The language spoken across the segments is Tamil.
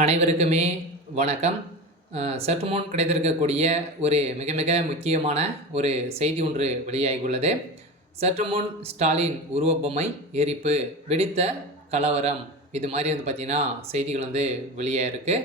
அனைவருக்குமே வணக்கம். சற்று முன் கிடைத்திருக்கக்கூடிய ஒரு மிக மிக முக்கியமான ஒரு செய்தி ஒன்று வெளியாகியுள்ளது. சற்று முன் ஸ்டாலின் உருவப்பொம்மை எரிப்பு, வெடித்த கலவரம், இது மாதிரி பார்த்திங்கன்னா செய்திகள் வெளியாகிருக்கு.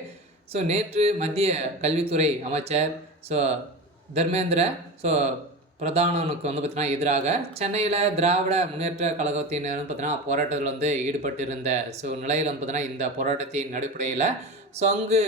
நேற்று மத்திய கல்வித்துறை அமைச்சர் தர்மேந்திர பிரதானனுக்கு பார்த்திங்கன்னா எதிராக சென்னையில் திராவிட முன்னேற்ற கழகத்தினர் பார்த்திங்கன்னா போராட்டத்தில் ஈடுபட்டு இருந்த நிலையில் பார்த்திங்கன்னா இந்த போராட்டத்தின் அடிப்படையில் அங்கு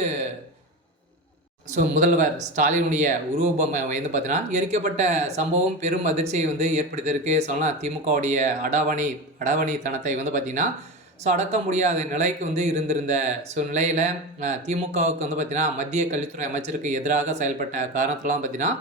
முதல்வர் ஸ்டாலினுடைய உருவபொம்மை பார்த்திங்கன்னா எரிக்கப்பட்ட சம்பவம் பெரும் அதிர்ச்சியை ஏற்படுத்தியிருக்கு. சொல்லலாம் திமுகவுடைய அடாவணித்தனத்தை பார்த்திங்கன்னா அடக்க முடியாத நிலைக்கு இருந்திருந்த நிலையில் திமுகவுக்கு பார்த்திங்கன்னா மத்திய கல்வித்துறை அமைச்சருக்கு எதிராக செயல்பட்ட காரணத்தெலாம் பார்த்திங்கன்னா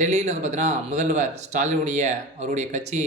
டெல்லியில் பார்த்திங்கன்னா முதல்வர் ஸ்டாலினுடைய அவருடைய கட்சி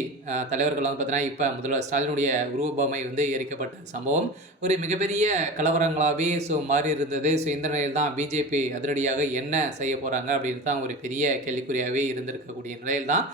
தலைவர்கள் பார்த்திங்கன்னா இப்போ முதல்வர் ஸ்டாலினுடைய உருவபொம்மை எரிக்கப்பட்ட சம்பவம் ஒரு மிகப்பெரிய கலவரங்களாகவே மாறி இருந்தது. இந்த நிலையில் தான் பிஜேபி அதிரடியாக என்ன செய்ய போகிறாங்க அப்படின்னு தான் ஒரு பெரிய கேள்விக்குறியாகவே இருந்திருக்கக்கூடிய நிலையில் தான்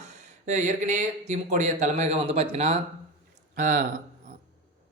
ஏற்கனவே திமுகவுடைய தலைமையகம் பார்த்திங்கன்னா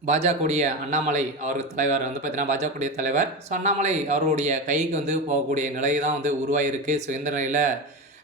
பாஜகவுடைய அண்ணாமலை அவர் தலைவர் பார்த்திங்கன்னா பாஜகவுடைய தலைவர் அண்ணாமலை அவருடைய கைக்கு போகக்கூடிய நிலை தான் உருவாகிருக்கு. இந்த நிலையில்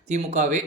திமுகவே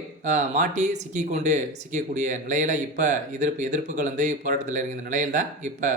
மாட்டி சிக்கக்கூடிய நிலையில் இப்போ எதிர்ப்புகள் போராட்டத்தில் இருந்த நிலையில் தான் இப்போ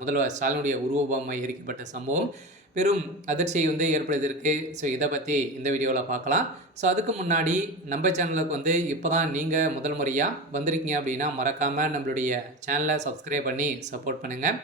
முதல்வர் ஸ்டாலினுடைய உருவபொம்மை எரிக்கப்பட்ட சம்பவம் பெரும் அதிர்ச்சியை ஏற்படுத்தியிருக்கு. இதை பற்றி இந்த வீடியோவில் பார்க்கலாம். அதுக்கு முன்னாடி நம்ம சேனலுக்கு இப்போ தான் நீங்கள் முதல் முறையாக வந்திருக்கீங்க அப்படின்னா மறக்காமல் நம்மளுடைய சேனலை சப்ஸ்கிரைப் பண்ணி சப்போர்ட் பண்ணுங்கள்.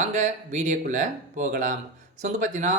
வாங்க வீடியோக்குள்ளே போகலாம். பார்த்தீங்கன்னா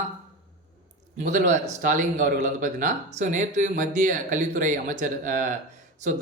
முதல்வர் ஸ்டாலின் அவர்கள் பார்த்திங்கன்னா நேற்று மத்திய கல்வித்துறை அமைச்சர்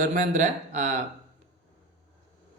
தர்மேந்திர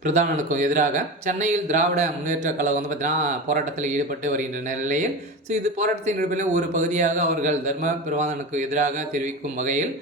பிரதானனுக்கு எதிராக சென்னையில் திராவிட முன்னேற்ற கழகம் பார்த்திங்கன்னா போராட்டத்தில் ஈடுபட்டு வருகின்ற நிலையில் இது போராட்டத்தின் நடுவில் ஒரு பகுதியாக அவர்கள் தர்ம பிரதானனுக்கு எதிராக தெரிவிக்கும் வகையில்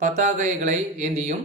பதாகைகளை ஏந்தியும்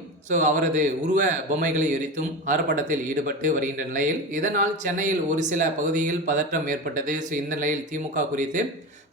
அவரது உருவ பொம்மைகளை எரித்தும் ஆர்ப்பாட்டத்தில் ஈடுபட்டு வருகின்ற நிலையில் இதனால் சென்னையில் ஒரு சில பகுதியில் பதற்றம் ஏற்பட்டது. இந்த நிலையில் திமுக குறித்து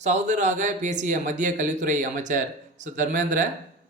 சௌதராக பேசிய மத்திய கல்வித்துறை அமைச்சர் தர்மேந்திர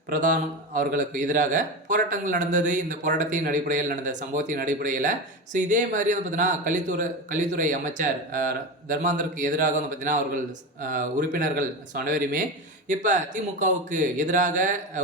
பிரதான் அவர்களுக்கு எதிராக போராட்டங்கள் நடந்தது. இந்த போராட்டத்தின் அடிப்படையில் நடந்த சம்பவத்தின் அடிப்படையில் இதே மாதிரி பார்த்திங்கன்னா கல்வித்துறை அமைச்சர் தர்மேந்திரக்கு எதிராக பார்த்திங்கன்னா அவர்கள் உறுப்பினர்கள் அனைவருமே இப்போ திமுகவுக்கு எதிராக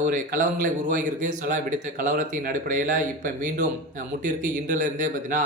ஒரு கலவரங்களை உருவாகியிருக்கு. வெடித்த கலவரத்தின் அடிப்படையில் இப்போ மீண்டும் முட்டிற்கு இன்றிலிருந்தே பார்த்திங்கன்னா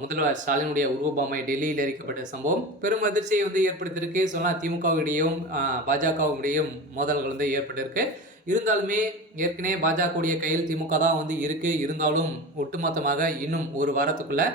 முதல்வர் ஸ்டாலினுடைய உருவபொம்மை டெல்லியில் எரிக்கப்பட்ட சம்பவம் பெரும் அதிர்ச்சியை ஏற்படுத்தியிருக்கு. திமுகவிடையும் பாஜகவிடையும் மோதல்கள் ஏற்பட்டிருக்கு. இருந்தாலுமே ஏற்கனவே பாஜகவுடைய கையில் திமுக தான் இருக்குது. இருந்தாலும் ஒட்டுமொத்தமாக இன்னும் ஒரு வாரத்துக்குள்ளே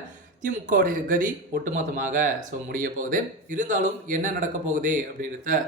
திமுகவுடைய கதி ஒட்டுமொத்தமாக முடிய போகுது. இருந்தாலும் என்ன நடக்க போகுது அப்படின்றத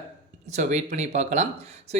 வெயிட் பண்ணி பார்க்கலாம்.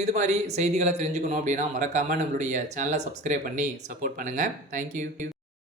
இது மாதிரி செய்திகளை தெரிஞ்சுக்கணும் அப்படின்னா மறக்காமல் நம்மளுடைய சேனலை சப்ஸ்கிரைப் பண்ணி சப்போர்ட் பண்ணுங்கள். தேங்க்யூ.